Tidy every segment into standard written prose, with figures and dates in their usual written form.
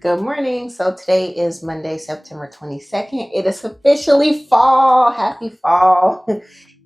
Good morning. So today is Monday, September 22nd. It is officially fall. Happy fall.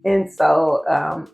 And so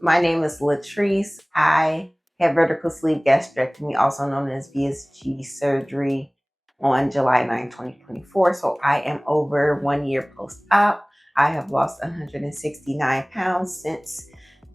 my name is Latrice. I had vertical sleeve gastrectomy, also known as VSG surgery, on July 9, 2024. So I am over 1 year post-op. I have lost 169 pounds since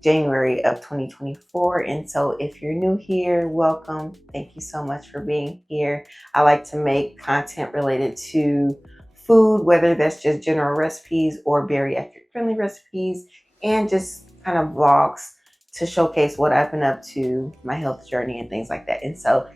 January of 2024. And so if you're new here, welcome. Thank you so much for being here. I like to make content related to food, whether that's just general recipes or bariatric friendly recipes, and just kind of vlogs to showcase what I've been up to, my health journey and things like that. And so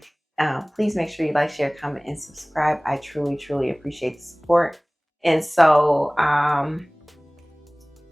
please make sure you like, share, comment, and subscribe. I truly, truly appreciate the support. And so I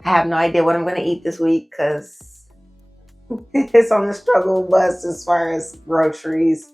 have no idea what I'm going to eat this week because it's on the struggle bus as far as groceries.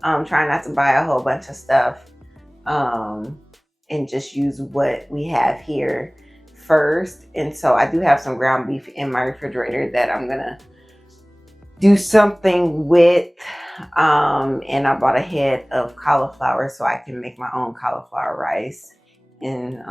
Trying not to buy a whole bunch of stuff and just use what we have here first. And so I do have some ground beef in my refrigerator that I'm going to do something with. And I bought a head of cauliflower so I can make my own cauliflower rice, and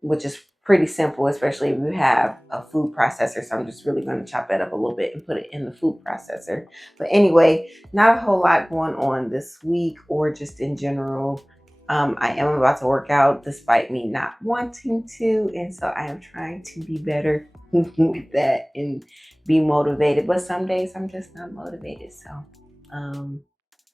which is pretty simple, especially if you have a food processor. So I'm just really going to chop that up a little bit and put it in the food processor. But anyway, not a whole lot going on this week or just in general. I am about to work out despite me not wanting to. And so I am trying to be better with that and be motivated. But some days I'm just not motivated. So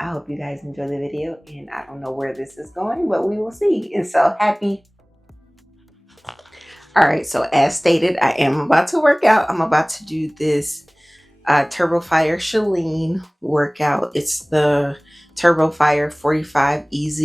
I hope you guys enjoy the video, and I don't know where this is going, but we will see. And so happy. All right, so as stated, I am about to work out. I'm about to do this Turbo Fire Chalene workout. It's the Turbo Fire 45 EZ,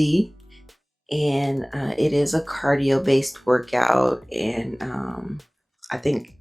and it is a cardio-based workout. And I think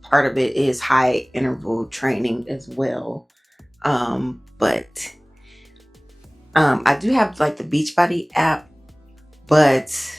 part of it is high interval training as well. But I do have like the Beachbody app, but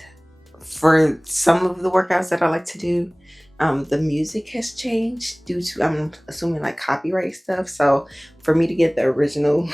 for some of the workouts that I like to do, the music has changed due to, I'm assuming, like copyright stuff. So for me to get the original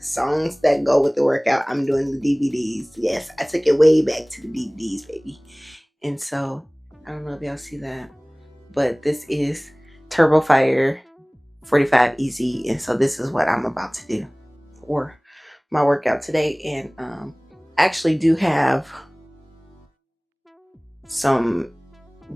songs that go with the workout, I'm doing the DVDs. Yes, I took it way back to the DVDs, baby. And so I don't know if y'all see that, but this is Turbo Fire 45 EZ. And so this is what I'm about to do for my workout today. And I actually do have some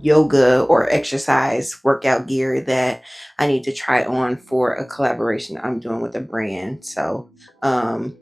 yoga or exercise workout gear that I need to try on for a collaboration I'm doing with a brand. So I'm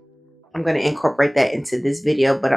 going to incorporate that into this video, but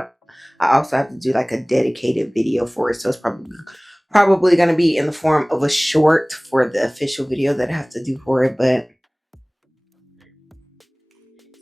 I also have to do like a dedicated video for it. So it's probably going to be in the form of a short for the official video that I have to do for it. But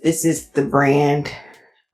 this is the brand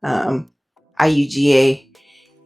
IUGA,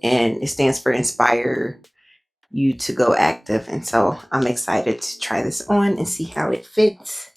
and it stands for Inspire You to Go Active. And so I'm excited to try this on and see how it fits.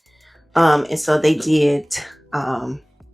And so they did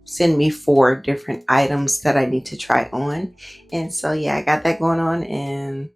send me 4 different items that I need to try on. And so yeah, I got that going on, and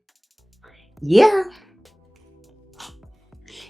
yeah.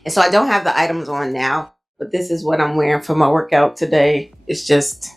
And so I don't have the items on now, but this is what I'm wearing for my workout today. It's just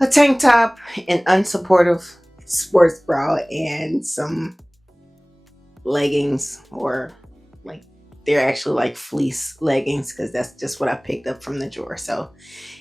a tank top, an unsupportive sports bra, and some leggings, or like they're actually like fleece leggings because that's just what I picked up from the drawer. So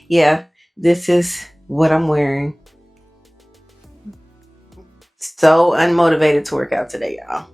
yeah, this is what I'm wearing. So unmotivated to work out today, y'all.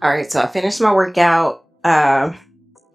All right, so I finished my workout,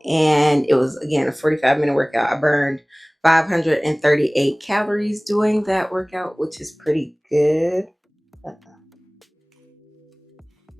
and it was, again, a 45-minute workout. I burned 538 calories doing that workout, which is pretty good.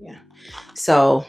Yeah. So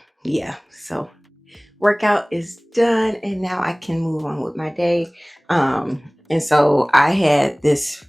workout is done, and now I can move on with my day. And so I had this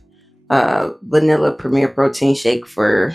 vanilla Premier protein shake for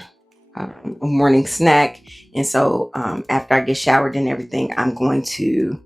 a morning snack. And so after I get showered and everything, I'm going to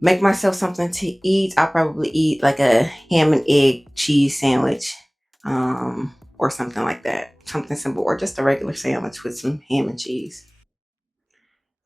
make myself something to eat. I'll probably eat like a ham and egg cheese sandwich, or something like that. Something simple, or just a regular sandwich with some ham and cheese.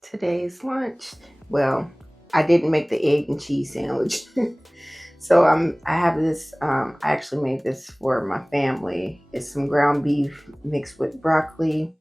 Today's lunch, well, I didn't make the egg and cheese sandwich. So I have this, I actually made this for my family. It's some ground beef mixed with broccoli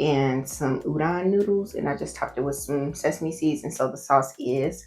and some udon noodles, and I just topped it with some sesame seeds. And so the sauce is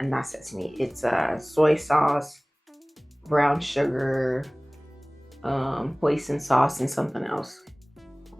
not sesame, it's soy sauce, brown sugar, hoisin sauce, and something else.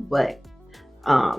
But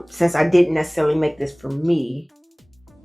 since I didn't necessarily make this for me,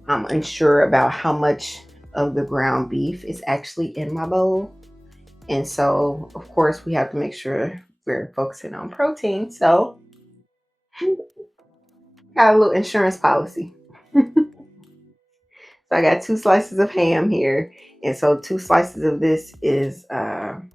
I'm unsure about how much of the ground beef is actually in my bowl. And so, of course, we have to make sure we're focusing on protein. So, got a little insurance policy. So I got 2 slices of ham here. And so 2 slices of this is 9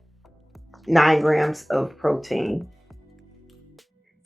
grams of protein.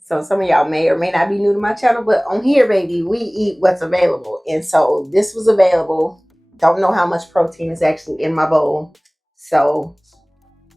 So some of y'all may or may not be new to my channel, but on here, baby, we eat what's available. And so this was available. Don't know how much protein is actually in my bowl. So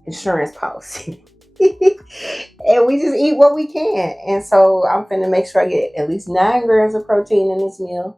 insurance policy. And we just eat what we can. And so I'm finna make sure I get at least 9 grams of protein in this meal.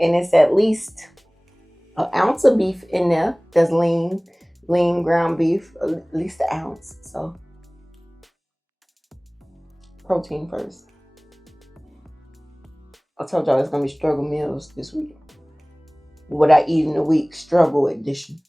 And it's at least an ounce of beef in there. That's lean ground beef, at least an ounce. So protein first. I told y'all it's gonna be struggle meals this week. What I eat in a week, struggle edition.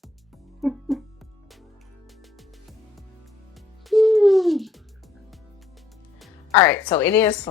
All right, so it is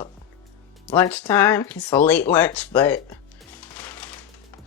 lunchtime. It's a late lunch, but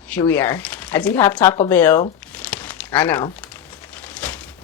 here we are. I do have Taco Bell. I know.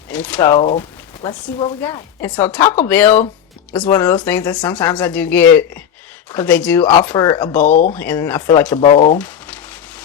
And so let's see what we got. And so Taco Bell is one of those things that sometimes I do get, because they do offer a bowl, and I feel like the bowl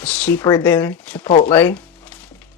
is cheaper than Chipotle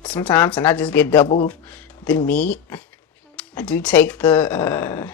sometimes, and I just get double the meat. I do take the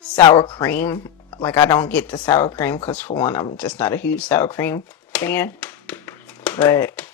sour cream. Like, I don't get the sour cream because, for one, I'm just not a huge sour cream fan. But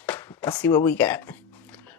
let's see what we got.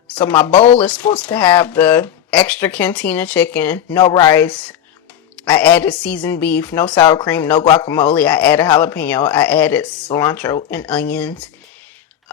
So my bowl is supposed to have the extra cantina chicken, no rice. I added seasoned beef, no sour cream, no guacamole. I added jalapeno. I added cilantro and onions.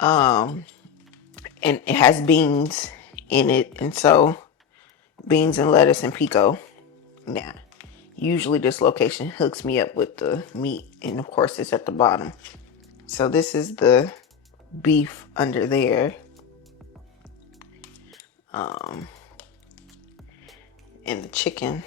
And it has beans in it. And so beans and lettuce and pico. Yeah. Usually this location hooks me up with the meat. And of course it's at the bottom. So this is the beef under there. And the chicken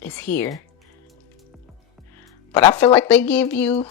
is here. But I feel like they give you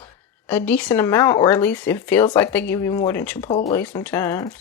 a decent amount, or at least it feels like they give you more than Chipotle sometimes.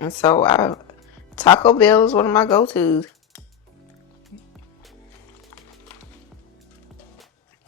And so Taco Bell is one of my go-tos.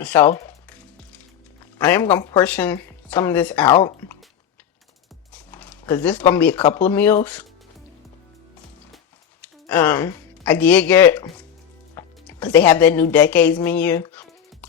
So I am gonna portion some of this out, because this is gonna be a couple of meals. I did get, because they have that new Decades menu,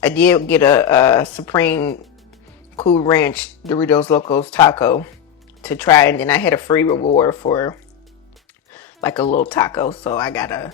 I did get a Supreme Cool Ranch Doritos Locos taco to try, and then I had a free reward for like a little taco, so I got a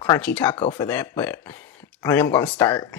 crunchy taco for that. But I am gonna start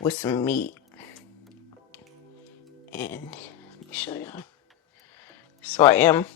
with some meat, and let me show y'all. So I am,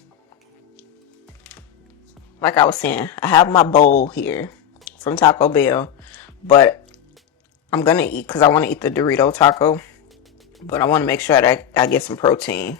like I was saying, I have my bowl here from Taco Bell, but I'm gonna eat, because I want to eat the Dorito taco, but I want to make sure that I get some protein.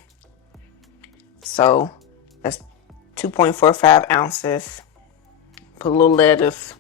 So that's 2.45 ounces. Put a little lettuce,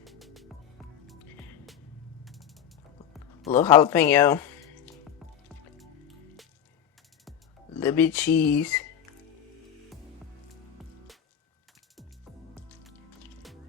a little jalapeno, little bit of cheese.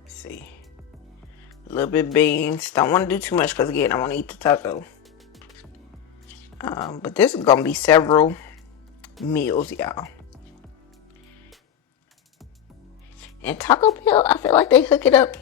Let's see. A little bit of beans. Don't want to do too much because again, I want to eat the taco. But this is going to be several meals, y'all. And Taco Bell, I feel like they hook it up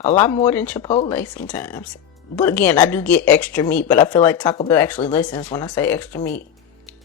a lot more than Chipotle sometimes. But again, I do get extra meat, but I feel like Taco Bell actually listens when I say extra meat.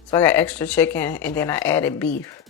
So I got extra chicken and then I added beef.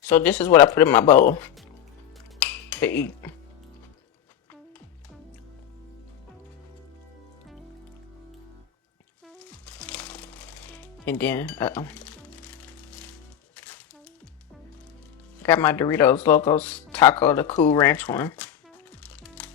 So this is what I put in my bowl to eat. And then, got my Doritos Locos Taco, the Cool Ranch one.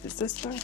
Is this one?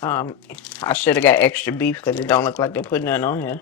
I should have got extra beef because it don't look like they put none on here.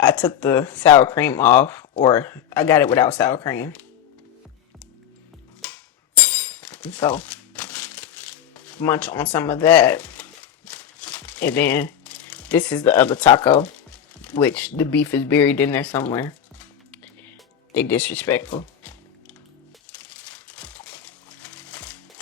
I took the sour cream off, or I got it without sour cream. So, munch on some of that. And then, this is the other taco, which the beef is buried in there somewhere. They disrespectful.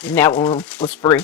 And that one was free.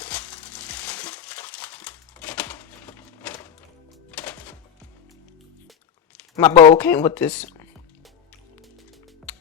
My bowl came with this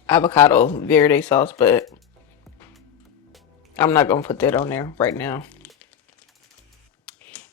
avocado verde sauce, but I'm not going to put that on there right now.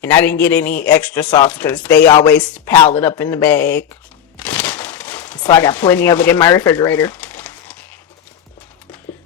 And I didn't get any extra sauce because they always pile it up in the bag. So I got plenty of it in my refrigerator.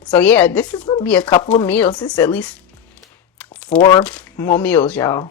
So yeah, this is going to be a couple of meals. This is at least 4 more meals, y'all.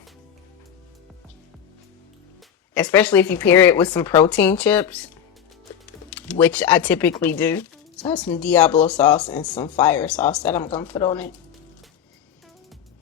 Especially if you pair it with some protein chips, which I typically do. So I have some Diablo sauce and some fire sauce that I'm going to put on it.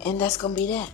And that's going to be that.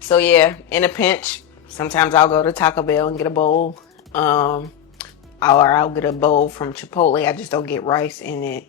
So yeah, in a pinch, sometimes I'll go to Taco Bell and get a bowl. Or I'll get a bowl from Chipotle. I just don't get rice in it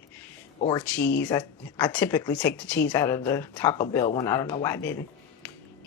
or cheese. I typically take the cheese out of the Taco Bell one. I don't know why I didn't.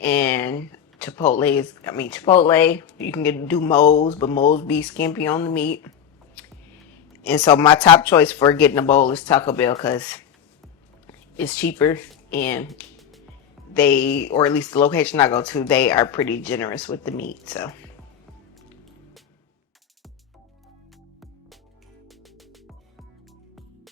And Chipotle, you can do Moe's, but Moe's be skimpy on the meat. And so my top choice for getting a bowl is Taco Bell because it's cheaper and they, or at least the location I go to, they are pretty generous with the meat. So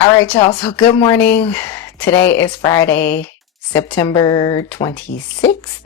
all right, y'all. So good morning. Today is Friday, September 26th.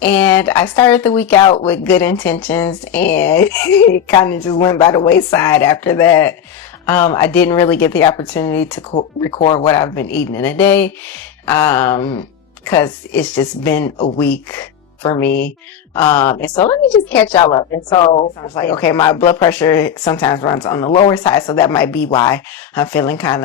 And I started the week out with good intentions and it kind of just went by the wayside after that. I didn't really get the opportunity to record what I've been eating in a day because it's just been a week for me. And so let me just catch y'all up. And so I was like, okay, my blood pressure sometimes runs on the lower side, so that might be why I'm feeling kind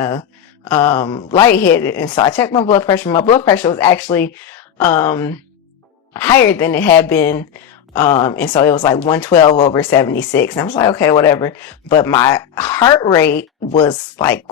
of lightheaded. And so I checked my blood pressure. My blood pressure was actually higher than it had been. And so it was like 112 over 76. And I was like, okay, whatever. But my heart rate was like,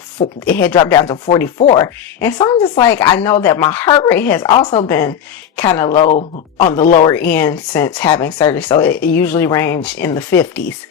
it had dropped down to 44. And so I'm just like, I know that my heart rate has also been kind of low on the lower end since having surgery. So it usually range in the 50s.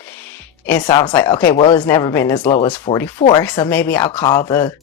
And so I was like, okay, well, it's never been as low as 44. So maybe I'll call the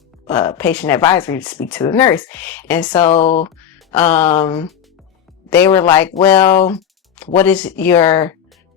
patient advisory to speak to the nurse. And so they were like, well, what is your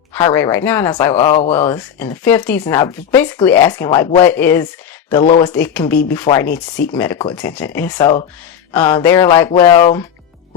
heart rate right now? And I was like, oh, well, it's in the 50s. And I was basically asking, like, what is the lowest it can be before I need to seek medical attention? And so they were like, well,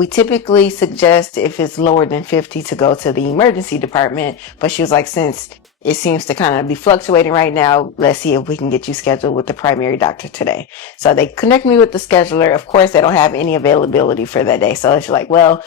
we typically suggest if it's lower than 50 to go to the emergency department. But she was like, since it seems to kind of be fluctuating right now, let's see if we can get you scheduled with the primary doctor today. So they connect me with the scheduler. Of course, they don't have any availability for that day. So it's like, well,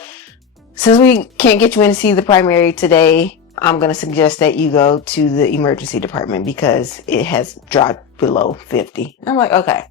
since we can't get you in to see the primary today, I'm going to suggest that you go to the emergency department because it has dropped below 50. I'm like, okay.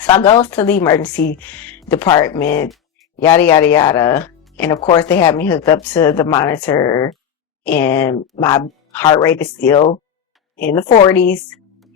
So I goes to the emergency department, yada, yada, yada. And of course, they have me hooked up to the monitor, and my heart rate is still in the 40s.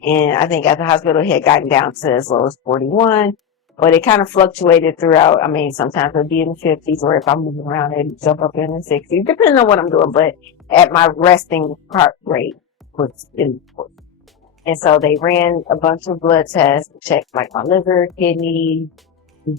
And I think at the hospital, it had gotten down to as low as 41. But it kind of fluctuated throughout. I mean, sometimes it'd be in the 50s, or if I'm moving around, it'd jump up in the 60s, depending on what I'm doing. But at my resting heart rate was in the 40s. And so they ran a bunch of blood tests, checked like my liver, kidney,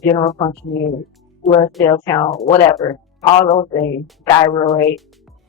general functioning, blood cell count, whatever, all those things, thyroid,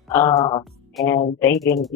and they did an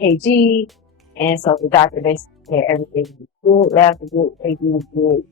EKG. And so the doctor basically said everything was good, labs were good, EKG was good.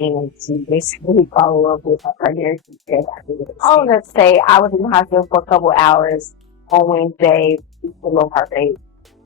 And to basically follow up with my primary care doctor. All that to say, I was in the hospital for a couple hours on Wednesday, with a low heart rate,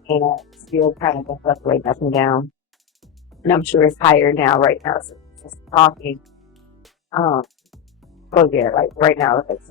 and still kind of fluctuating up and down. And I'm sure it's higher now, right now, so just talking. So yeah, like right now, it's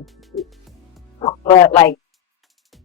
but like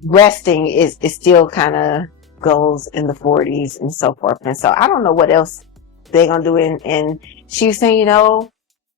resting is still kind of goes in the 40s and so forth. And so I don't know what else they're gonna do. And she was saying,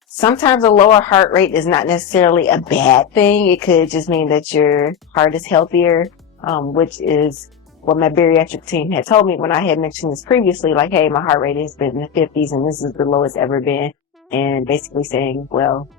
sometimes a lower heart rate is not necessarily a bad thing. It could just mean that your heart is healthier, which is what my bariatric team had told me when I had mentioned this previously, like, hey, my heart rate has been in the 50s and this is the lowest ever been. And basically saying, well,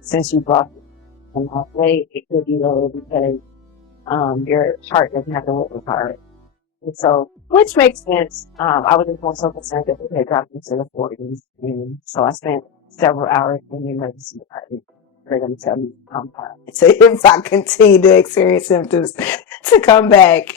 since you lost some weight, it could be low because your heart doesn't have to work with heart. And so, which makes sense. I was just more so concerned that it had dropped into the 40s. And so I spent several hours in the emergency department for them to tell me I'm fine. So if I continue to experience symptoms, to come back.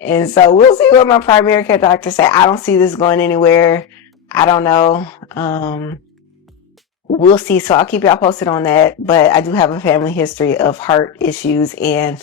And so we'll see what my primary care doctor say. I don't see this going anywhere. I don't know. We'll see. So I'll keep y'all posted on that. But I do have a family history of heart issues and,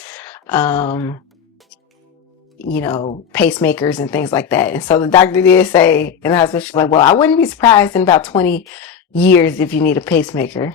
pacemakers and things like that. And so the doctor did say in the hospital, she's like, well, I wouldn't be surprised in about 20 years if you need a pacemaker.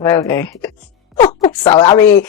Okay. So, I mean,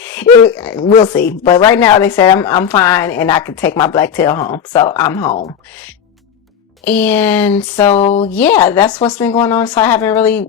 we'll see. But right now they said I'm fine and I can take my black tail home. So I'm home. And so, yeah, that's what's been going on. So I haven't really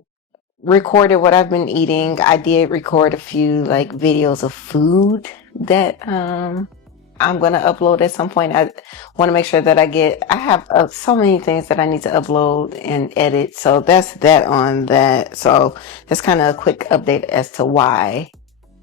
recorded what I've been eating. I did record a few videos of food that I'm going to upload at some point. I want to make sure that I have so many things that I need to upload and edit. So that's that on that. So that's kind of a quick update as to why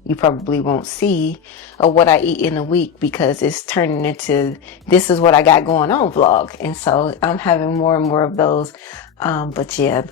you probably won't see what I eat in a week, because it's turning into this is what I got going on vlog. And so I'm having more and more of those. But yeah,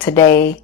today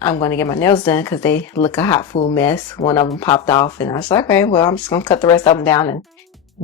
I'm going to get my nails done because they look a hot food mess. One of them popped off and I was like, okay, well, I'm just going to cut the rest of them down and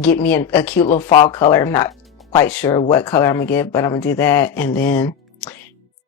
get me a cute little fall color. I'm not quite sure what color I'm going to get, but I'm going to do that. And then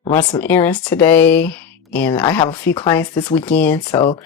run some errands today. And I have a few clients this weekend. So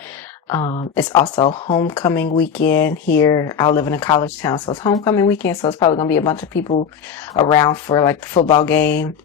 it's also homecoming weekend here. I live in a college town, so it's homecoming weekend. So it's probably going to be a bunch of people around for the football game.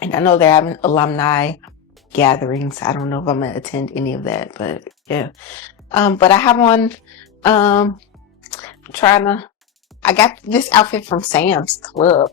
And I know they're having alumni gatherings. I don't know if I'm going to attend any of that, but yeah. But I have on, I got this outfit from Sam's Club.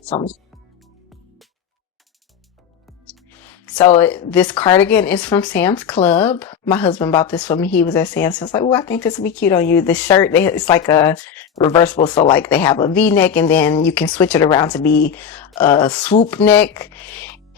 So this cardigan is from Sam's Club. My husband bought this for me. He was at Sam's. I was like, oh, I think this would be cute on you. The shirt, it's like a reversible. So they have a V-neck and then you can switch it around to be a swoop neck.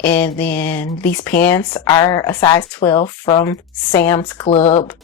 And then these pants are a size 12 from Sam's Club.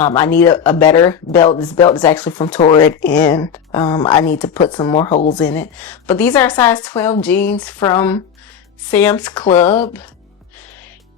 I need a better belt. This belt is actually from Torrid, and I need to put some more holes in it. But these are size 12 jeans from Sam's Club.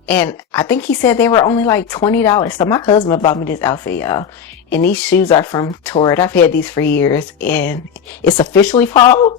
And I think he said they were only $20. So my husband bought me this outfit, y'all. And these shoes are from Torrid. I've had these for years and it's officially fall,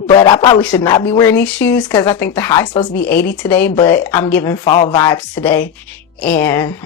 but I probably should not be wearing these shoes because I think the high is supposed to be 80 today, but I'm giving fall vibes today. And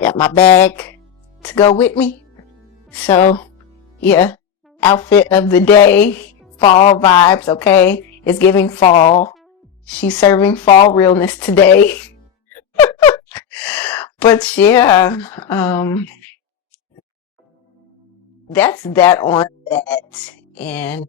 Got my bag to go with me. So yeah, outfit of the day, fall vibes. Okay, it's giving fall. She's serving fall realness today. But yeah, that's that on that. And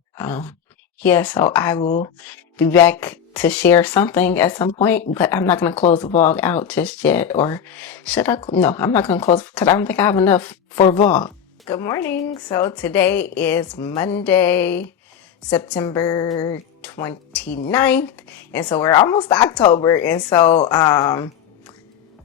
yeah, so I will be back to share something at some point, but I'm not going to close the vlog out just yet. Or should I? No, I'm not going to close because I don't think I have enough for a vlog. Good morning. So today is Monday, September 29th. And so we're almost to October. And so I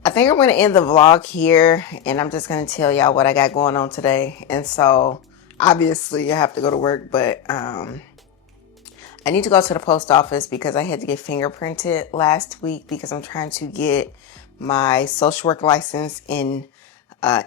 think I'm going to end the vlog here, and I'm just going to tell y'all what I got going on today. And so obviously I have to go to work, but I need to go to the post office because I had to get fingerprinted last week because I'm trying to get my social work license in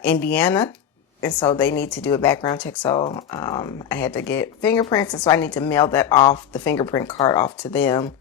Indiana. And so they need to do a background check. So I had to get fingerprints, and so I need to mail that off, the fingerprint card off to them,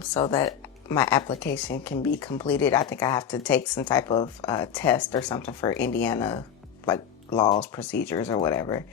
so that my application can be completed. I think I have to take some type of test or something for Indiana, like laws, procedures, or whatever.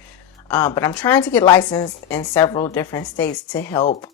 But I'm trying to get licensed in several different states to help,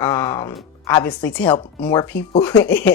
obviously to help more people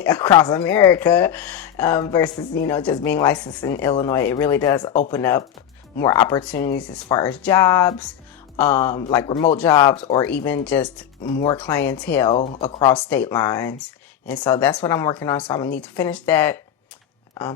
across America, versus, just being licensed in Illinois. It really does open up more opportunities as far as jobs, like remote jobs, or even just more clientele across state lines. And so that's what I'm working on. So I'm gonna need to finish that.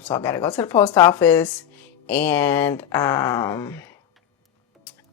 So I gotta go to the post office, and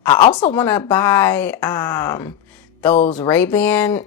I also want to buy those Ray-Ban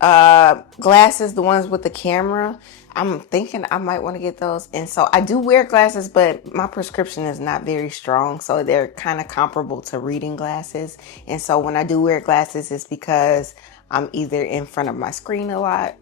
glasses, the ones with the camera. I'm thinking I might want to get those. And so I do wear glasses, but my prescription is not very strong, so they're kind of comparable to reading glasses. And so when I do wear glasses, it's because I'm either in front of my screen a lot,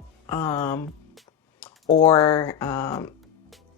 or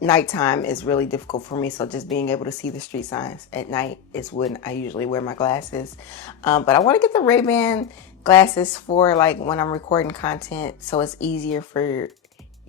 nighttime is really difficult for me. So just being able to see the street signs at night is when I usually wear my glasses. But I want to get the Ray-Ban glasses for like when I'm recording content, so it's easier for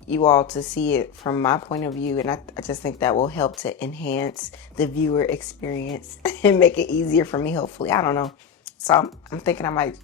you all to see it from my point of view. And I just think that will help to enhance the viewer experience and make it easier for me, hopefully. I don't know. So I'm thinking I might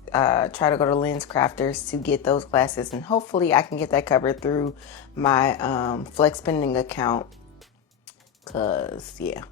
try to go to Lens Crafters to get those glasses, and hopefully I can get that covered through my flex spending account, because yeah,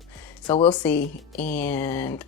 so we'll see. And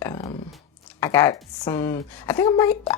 I got some, I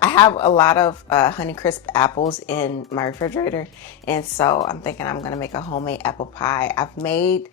have a lot of Honeycrisp apples in my refrigerator, and so I'm thinking I'm gonna make a homemade apple pie. I've made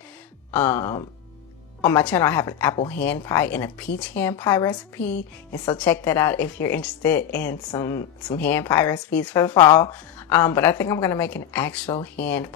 on my channel, I have an apple hand pie and a peach hand pie recipe. And so check that out if you're interested in some hand pie recipes for the fall. But I think I'm going to make an actual an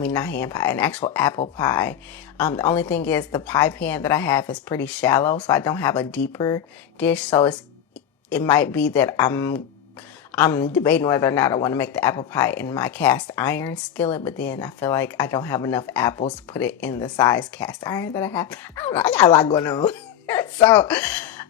actual apple pie. The only thing is the pie pan that I have is pretty shallow, so I don't have a deeper dish. So it might be that I'm debating whether or not I want to make the apple pie in my cast iron skillet, but then I feel like I don't have enough apples to put it in the size cast iron that I have. I don't know. I got a lot going on. So,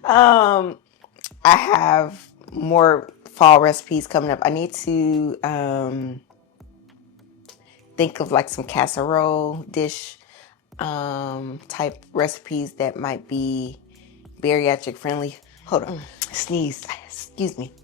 I have more fall recipes coming up. I need to think of like some casserole dish type recipes that might be bariatric friendly. Hold on. Sneeze. Excuse me.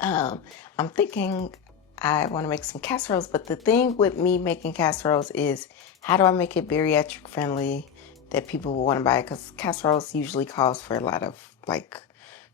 I'm thinking I want to make some casseroles, but the thing with me making casseroles is, how do I make it bariatric friendly that people will want to buy it? Because casseroles usually calls for a lot of like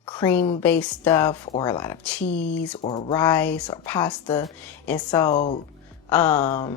cream based stuff, or a lot of cheese or rice or pasta. And so how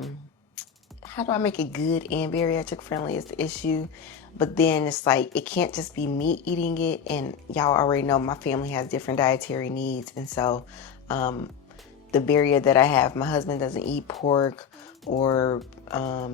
do I make it good and bariatric friendly is the issue. But then it's like, it can't just be me eating it. And y'all already know my family has different dietary needs. And so the barrier that I have, my husband doesn't eat pork or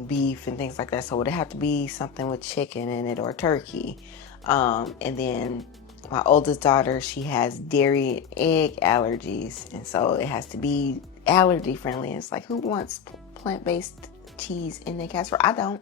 beef and things like that. So it would have to be something with chicken in it or turkey. And then my oldest daughter, she has dairy and egg allergies. And so it has to be allergy friendly. And it's like, who wants plant-based cheese in their casserole? I don't.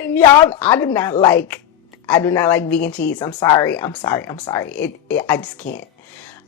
And y'all, I do not like vegan cheese. I'm sorry. I just can't.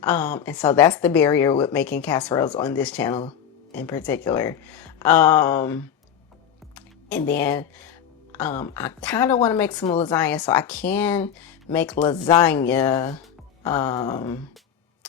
And so that's the barrier with making casseroles on this channel in particular. And then I kind of want to make some lasagna, so I can make lasagna.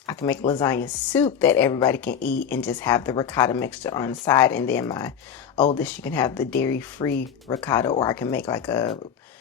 I can make lasagna soup that everybody can eat and just have the ricotta mixture on the side. And then my oldest, you can have the dairy-free ricotta, or I can make like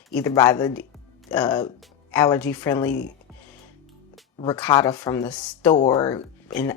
either buy the allergy-friendly ricotta from the store, and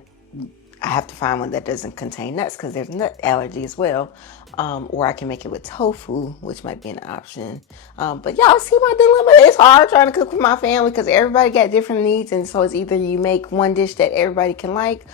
I have to find one that doesn't contain nuts because there's nut allergy as well. Or I can make it with tofu, which might be an option. But y'all see my dilemma? It's hard trying to cook with my family because everybody got different needs. And so it's either you make one dish that everybody can like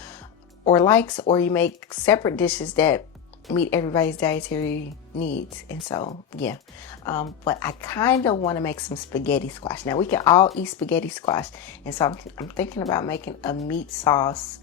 or likes, or you make separate dishes that meet everybody's dietary needs. And so, yeah. But I kind of want to make some spaghetti squash. Now, we can all eat spaghetti squash. And so I'm thinking about making a meat sauce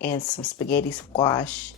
and some spaghetti squash.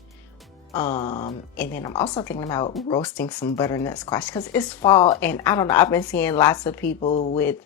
And then I'm also thinking about roasting some butternut squash because it's fall, and I don't know, I've been seeing lots of people with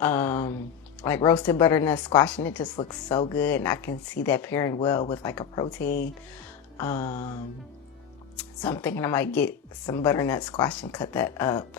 like roasted butternut squash, and it just looks so good, and I can see that pairing well with like a protein. So I'm thinking I might get some butternut squash and cut that up,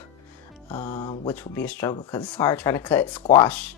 which will be a struggle because it's hard trying to cut squash.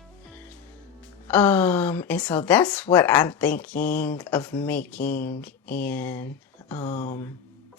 And so that's what I'm thinking of making. And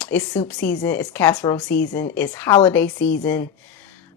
it's soup season, it's casserole season, it's holiday season.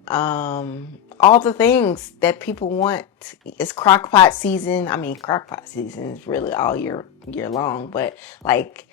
All the things that people want. It's crock pot season. I mean, crock pot season is really all year long, but like,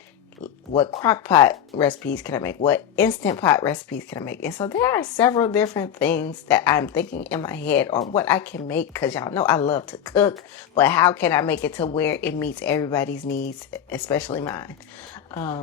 what crock pot recipes can I make? What instant pot recipes can I make? And so there are several different things that I'm thinking in my head on what I can make, because y'all know I love to cook, but how can I make it to where it meets everybody's needs, especially mine?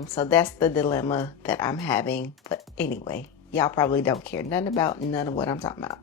So that's the dilemma that I'm having. But anyway, y'all probably don't care nothing about none of what I'm talking about.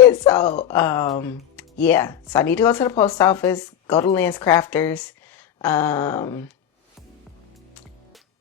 And so, yeah. So I need to go to the post office, go to Lens Crafters,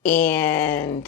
and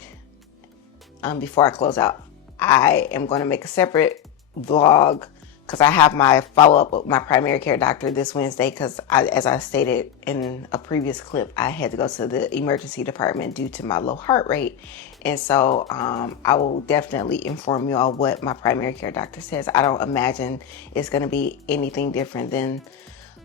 before I close out, I am going to make a separate vlog because I have my follow-up with my primary care doctor this Wednesday, because as I stated in a previous clip, I had to go to the emergency department due to my low heart rate. And so I will definitely inform you all what my primary care doctor says. I don't imagine it's going to be anything different than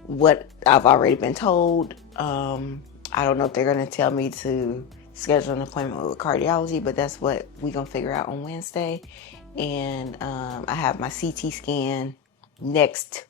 what I've already been told. I don't know if they're going to tell me to schedule an appointment with cardiology, but that's what we're going to figure out on Wednesday. And I have my CT scan next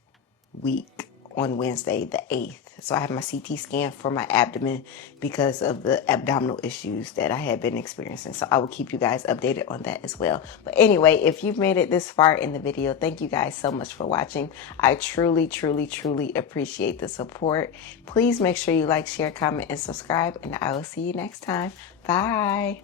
week on Wednesday, the 8th. So I have my CT scan for my abdomen because of the abdominal issues that I had been experiencing. So I will keep you guys updated on that as well. But anyway, if you've made it this far in the video, thank you guys so much for watching. I truly, truly, truly appreciate the support. Please make sure you like, share, comment, and subscribe, and I will see you next time. Bye.